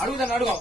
అడుగుతాను అడుగు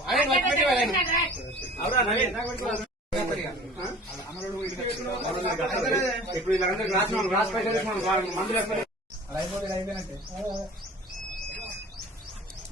ఇప్పుడు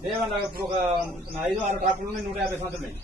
లేవన్నా ఇప్పుడు ఒక 5-6 ట్రాక్టర్లు 150 సంవత్సరాలు.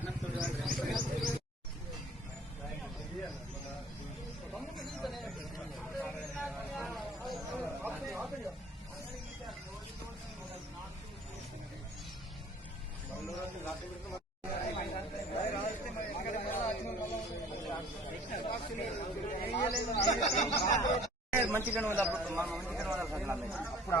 మంచిగా మంచిగా అప్పుడు ఆ